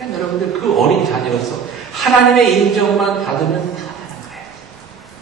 그러니까 여러분들 그 어린 자녀로서 하나님의 인정만 받으면 다 되는 거예요.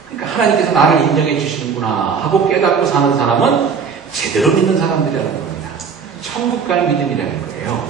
그러니까 하나님께서 나를 인정해 주시는구나 하고 깨닫고 사는 사람은 제대로 믿는 사람들이라는 겁니다. 천국 갈 믿음이라는 거예요.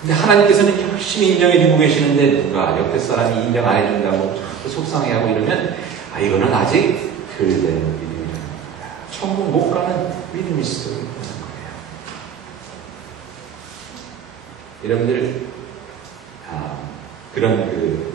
근데 하나님께서는 열심히 인정해 주고 계시는데 누가 옆에 사람이 인정 안 해준다고 속상해하고 이러면 이거는 아직 덜 되는 믿음이라는 겁니다. 천국 못 가는 믿음일 수도 있는 거예요. 여러분들 그런 그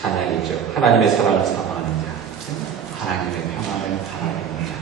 찬양이 있죠. 하나님의 사랑을 사모하는 자, 하나님의 평안을 바라는 자.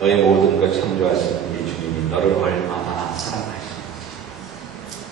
너의 모든 것 창조하시는 우리 주님이 너를 얼마나 사랑하시는지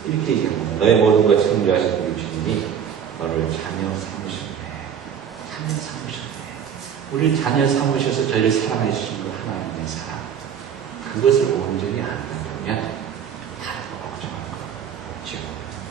이렇게 얘기합니다. 너의 모든 것 창조하시는 우리 주님이 너를 자녀 삼으셨네. 자녀 삼으셨네. 우리를 자녀 삼으셔서 저희를 사랑해 주신 그 하나님의 사랑, 그것을 온전히 안다면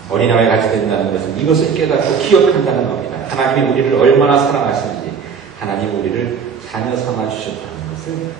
어린아이와 같이 된다는 것은 이것을 깨닫고 기억한다는 겁니다. 하나님이 우리를 얼마나 사랑하시는지, 하나님 우리를 자녀 삼아주셨다는 것을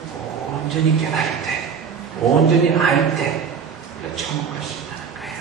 온전히 깨달을 때, 온전히 알 때, 우리가 천국 갈 수 있다는 거예요.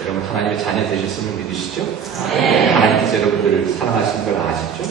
여러분, 하나님의 자녀 되셨음을 믿으시죠? 네. 하나님께서 여러분들을 사랑하시는 걸 아시죠?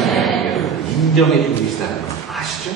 네. 여러분, 인정해주고 계시다는 걸 아시죠?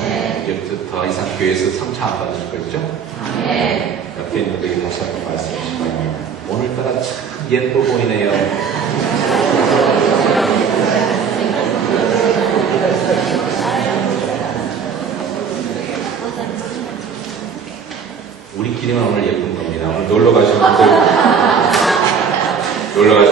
네. 이제부터 더 이상 교회에서 상처 안 받으실 거죠? 네. 옆에 있는 분에게 다시 한번 말씀하시기 바랍니다. 오늘따라 참 예뻐 보이네요. 우리끼리만 오늘 예쁜 겁니다. 오늘 놀러 가신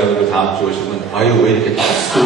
분들 다음 주 오시면 왜 이렇게 춥어?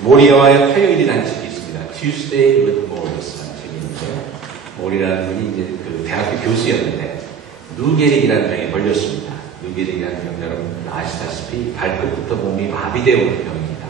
모리아와의 화요일이라는 책이 있습니다. Tuesday with Morris. 몰이라는 분이 이제 그 대학교 교수였는데 누게릭이라는 병에 걸렸습니다. 누게릭이라는 병 여러분 아시다시피 발끝부터 몸이 마비되어오는 병입니다.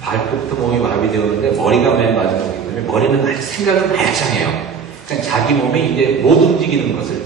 발끝부터 몸이 마비되어오는데 머리가 맨 마지막이기 때문에 머리는 생각은 말짱해요. 그러니까 자기 몸에 이제 못 움직이는 것을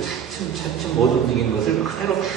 차츰 못 움직이는 것을 그대로 다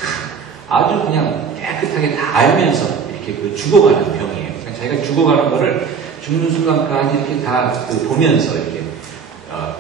아주 그냥 깨끗하게 다 알면서 이렇게 그 죽어가는 병이에요. 그러니까 자기가 죽어가는 거를 죽는 순간까지 이렇게 다 보면서 이렇게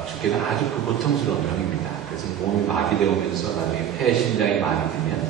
죽게는 아주 그 고통스러운 병입니다. 그래서 몸이 마비되어오면서 나중에 폐 심장이 마비되면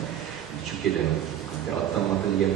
죽게 되는 건데 어떤 것들 이게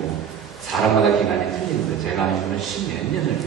사람마다 기간이 틀리는데 제가 알기로는 10몇 년을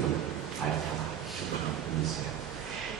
앓다가 죽어가는 분이 있어요.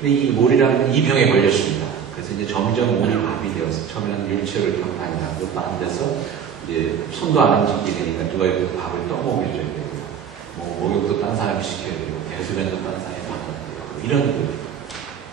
근데 이 몰이라는 이 병에 걸렸습니다. 그래서 이제 점점 몸이 마비되어서 처음에는 휠체어를 타고 다니다가 또 앉아서 이제 손도 안 움직이게 되니까 누가 옆에서 밥을 떠먹여줘야 되고 목욕도 딴 사람이 시켜야 되고 대수면도 딴 사람이 받아야 되고 이런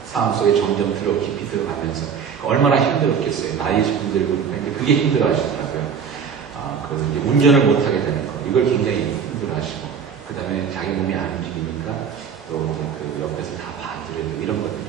상황 속에 점점 깊이 들어가면서 얼마나 힘들었겠어요. 나이 분들이 보니까 그게 힘들어 하시더라고요. 이제 운전을 못하게 되는 거. 이걸 굉장히 힘들어 하시고, 그 다음에 자기 몸이 안 움직이니까 또 그 옆에서 다 봐드려도 이런 것들이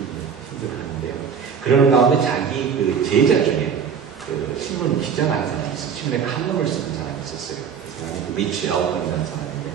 힘들어 하는데요. 그러는 가운데 자기 그 제자 중에 그 신문 기자라는 사람이 있어요. 신문에 칼럼을 쓰는 사람이 있었어요. 그 사람이 그 미치 아웃건이라는 사람인데,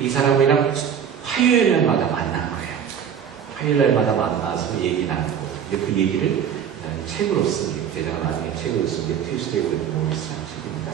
이 사람이랑 화요일마다 만난 거예요. 화요일날마다 만나서 얘기 나누고, 그 얘기를 책으로 쓰기, 제자가 나중에 책으로 쓴 게 Tuesday with Morris라는 책입니다.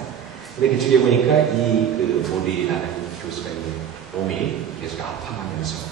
근데 그 책에 보니까 그 모리라는 교수가 있는 몸이 계속 아파가면서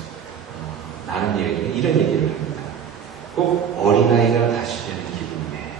나는 얘기는 이런 얘기를 합니다. 꼭 어린아이가 다시 되는 기분이네.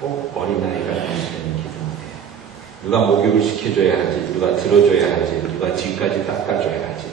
꼭 어린아이가 다시 되는 기분이네. 누가 목욕을 시켜줘야 하지, 누가 들어줘야 하지, 누가 뒤까지 닦아줘야 하지.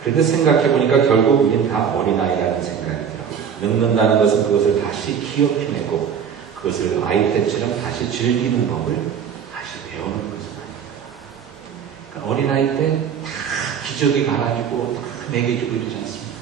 그런데 생각해보니까 결국 우린 다 어린아이라는 생각이 들어요. 늙는다는 것은 그것을 다시 기억해내고 그것을 아이 때처럼 다시 즐기는 법을 다시 배우는 것은 아닙니다. 그러니까 어린아이 때 다 기저귀 갈아주고 다 먹여주고 이러지 않습니까?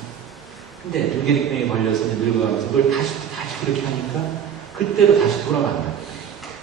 근데 뇌계획병에 걸려서 늙어가면서 그걸 다시 그렇게 하니까 그때로 다시 돌아간다.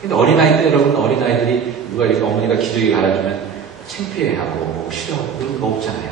근데 어린아이 때 여러분 어린아이들이 누가 이렇게 어머니가 기저귀 갈아주면 창피해하고 싫어하고 그런 거 없잖아요.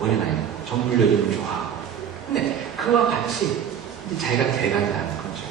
어린아이 정 물려주면 좋아하고. 근데 그와 같이 이제 자기가 돼간다는 거죠.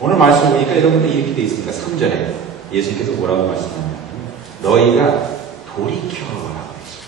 오늘 말씀 보니까 여러분들 이렇게 되어 있습니다. 3절에 예수님께서 뭐라고 말씀하냐면 너희가 돌이켜라고 했습니다.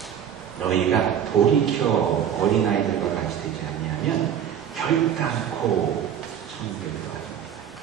너희가 돌이켜 어린아이들과 같이 되지 않냐면 결단코 천국에 들어가지 못한다.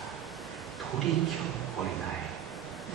돌이켜 어린아이.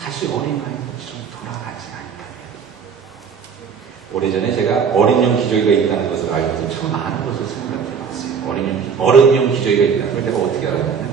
다시 어린아이처럼 돌아가지 않다면. 오래전에 제가 어린용 기저귀가 있다는 것을 알고서 참 많은 것을 생각해 봤어요. 어른용 기저귀가 있다는 걸 제가 어떻게 알았냐면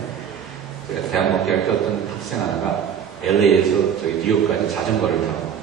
고등학교 할 때 어떤 학생 하나가 LA에서 저기 뉴욕까지 자전거를 타고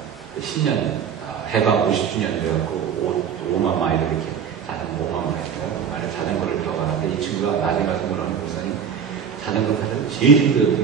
10년 해방 50주년 돼갖고 5만 마일 이렇게 자전거 5만 마일 자전거를 타고 가는데 이 친구가 나중에 가서 뭐라는 목사님 자전거 타서 제일 힘들었던 게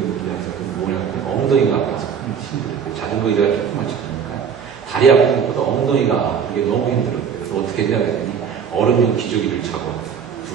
뭐냐면 엉덩이가 아파서 힘들어요. 자전거 일을 조금만 치니까 다리 아픈 것보다 엉덩이가 아프게 너무 힘들었어요. 그래서 어떻게 했냐 그랬더니 얼음용 기저귀를 차고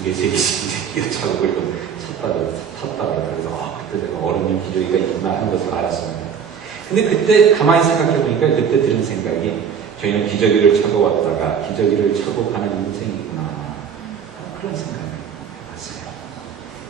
2개, 3개씩 기어 차고 그리고 탔다고 그래서 그때 내가 얼음용 기저귀가 있구나 하는 것을 알았습니다. 근데 그때 가만히 생각해 보니까 그때 들은 생각이 저희는 기저귀를 차고 왔다가 기저귀를 차고 가는 인생이구나 그런 생각을 해봤어요.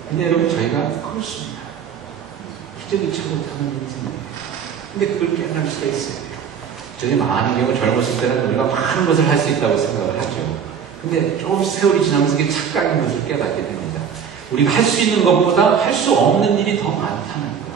근데 여러분 저희가 그렇습니다. 기저귀 차고 타는 인생이에요. 근데 그걸 깨달을 수가 있어요. 저희 많은 경우 젊었을 때는 우리가 많은 것을 할 수 있다고 생각을 하죠. 근데 조금 세월이 지나면서 이게 착각인 것을 깨닫게 됩니다. 우리가 할 수 있는 것보다 할 수 없는 일이 더 많다는 걸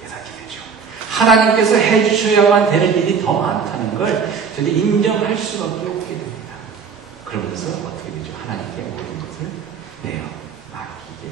깨닫게 되죠. 하나님께서 해주셔야만 되는 일이 더 많다는 걸 저희 인정할 수밖에 없게 됩니다. 그러면서 어떻게 되죠? 하나님께 모든 것을 내어 맡기게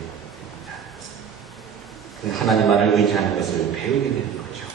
됩니다. 하나님만을 의지하는 것을 배우게 되는 거죠.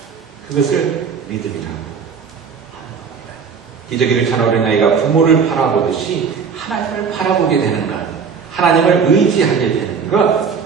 그것을 믿음이라고 하는 겁니다. 기저귀를 찬 어린아이가 부모를 바라보듯이 하나님을 바라보게 되는 것, 하나님을 의지하게 되는 것,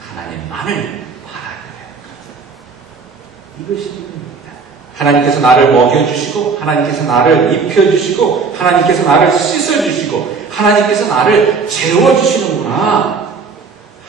하나님만을 바라게 되는 것. 이것이 믿음입니다. 하나님께서 나를 먹여주시고, 하나님께서 나를 입혀주시고, 하나님께서 나를 씻어주시고, 하나님께서 나를 재워주시는구나.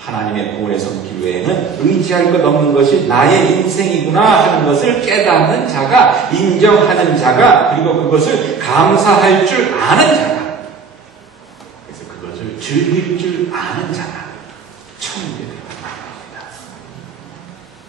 하나님의 구원의 손길 외에는 의지할 것 없는 것이 나의 인생이구나 하는 것을 깨닫는 자가, 인정하는 자가, 그리고 그것을 감사할 줄 아는 자가, 그래서 그것을 즐길 줄 아는 자가 천국에 들어간다는 겁니다.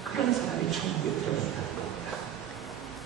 그런 사람이 천국에 들어간다는 겁니다.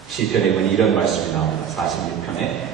시편에 보니 이런 말씀이 나옵니다. 46편에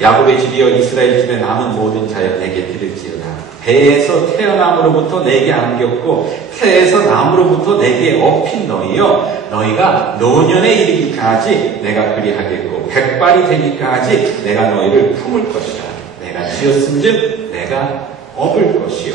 야곱의 집이여 이스라엘 집에 남은 모든 자여 내게 들을지어다. 배에서 태어남으로부터 내게 안겼고 태에서 남으로부터 내게 업힌 너희여 너희가 노년에 이르기까지 내가 그리하겠고 백발이 되기까지 내가 너희를 품을 것이라. 내가 지었음즉 내가 업을 것이요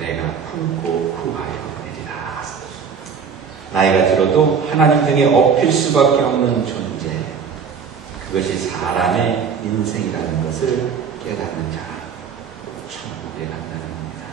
내가 품고 후하여 내리라. 나이가 들어도 하나님 등에 업힐 수밖에 없는 존재, 그것이 사람의 인생이라는 것을 깨닫는 자가 천국에 간다는 겁니다.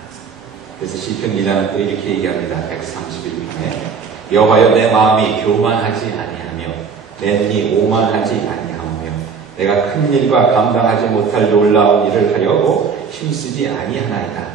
그래서 시편 기자는 또 이렇게 얘기합니다. 131편에 여호와여 내 마음이 교만하지 아니하며 내 눈이 오만하지 아니하며 내가 큰 일과 감당하지 못할 놀라운 일을 하려고 힘쓰지 아니하나이다.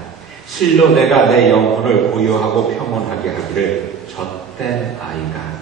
실로 내가 내 영혼을 고요하고 평온하게 하기를 젖된 아이가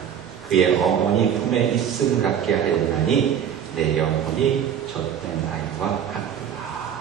그의 어머니 품에 있음 같게 하였나니 내 영혼이 젖된 아이와 같구나.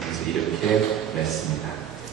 그래서 이렇게 맺습니다.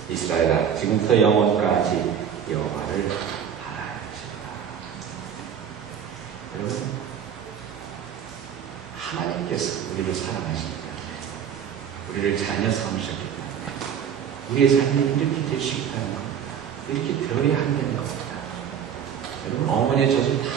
이스라엘아 지금부터 영원까지 여호와를 바라시라. 여러분, 하나님께서 우리를 사랑하시기 때문에, 우리를 자녀 삼으셨기 때문에 우리의 삶이 이렇게 될 수 있다는 겁니다. 이렇게 되어야 한다는 겁니다. 여러분, 어머니의 젖을 다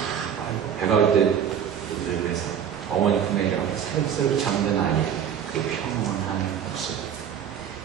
알고 배가 올 때 그래서 어머니 품에 이렇게 새록새록 잠든 아이, 그 평온한 모습,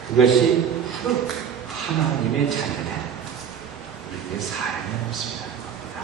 그것이 바로 하나님의 자녀된 우리의 삶의 모습이라는 겁니다.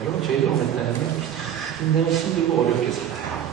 여러분, 저희들 오늘따라는 굉장히 힘들고 어렵게 살아요.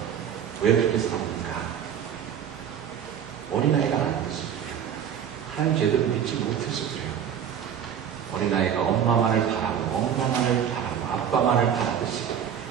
왜 그렇게 삽니까? 어린아이가 안 돼서 그래요. 하나님 제대로 믿지 못해서 그래요. 어린아이가 엄마만을 바라고 아빠만을 바라듯이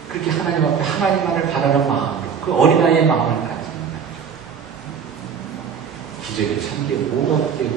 그렇게 하나님 앞에 하나님만을 바라는 마음으로 그 어린아이의 마음을 가지는 거죠. 기저귀 찬 게 뭐가 그렇게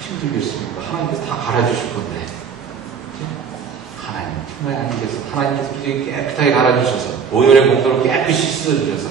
힘들겠습니까? 하나님께서 다 갈아주실 건데. 하나님께서 기저귀 깨끗하게 갈아주셔서 보혈의 공도로 깨끗이 씻어주셔서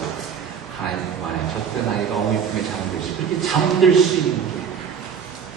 하나님 품 안에 젖된 아이가 어머니 품에 잠들듯이 그렇게 잠들 수 있는 게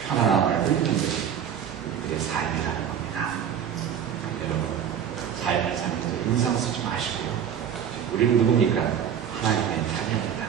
편안함을 누리는 것이 우리의 삶이라는 겁니다. 여러분, 삶을 살면서 인상 쓰지 마시고요. 우리는 누굽니까? 하나님의 자녀입니다.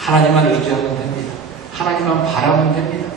하나님만 의지하면 됩니다. 하나님만 바라보면 됩니다.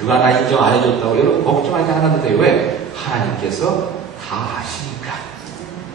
누가 나 인정 안 해줬다고 여러분 걱정하지 않아도 돼요. 왜? 하나님께서 다 아시니까.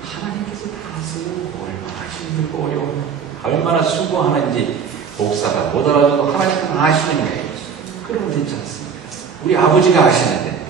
하나님께서 다 아시고 얼마나 힘들고 어려운, 얼마나 수고하는지 목사가 못 알아줘도 하나님은 아시는 거예요. 그러면 되지 않습니까? 우리 아버지가 아시는데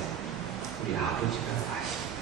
우리 아버지가 아시는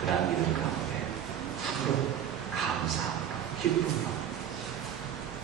그러한 믿음 가운데 참으로 감사함으로 기쁨으로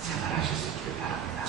생활하실 수 있기를 바랍니다.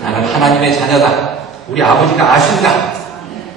나는 하나님의 자녀다. 우리 아버지가 아신다.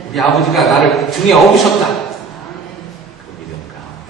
우리 아버지가 나를 등에 업으셨다. 그 믿음 가운데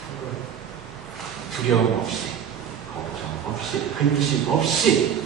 참으로 두려움 없이, 걱정 없이, 근심 없이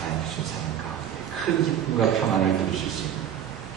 하나님 주신 삶 가운데 큰 기쁨과 평안을 누리실 수 있는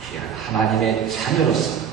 귀한 하나님의 자녀로서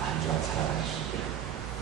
만족한 살아가실 수 있기를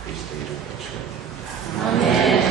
그리스도 이름으로 축원드립니다. 아멘.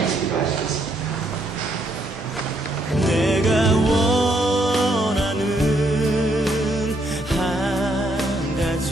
같이 기도하시겠습니다. 내가 원하는 한 가지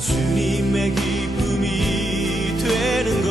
주님의 기쁨이 되는 것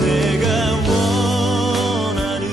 내가 원하는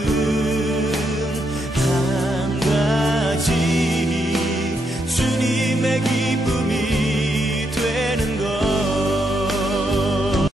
한 가지 주님의 기쁨이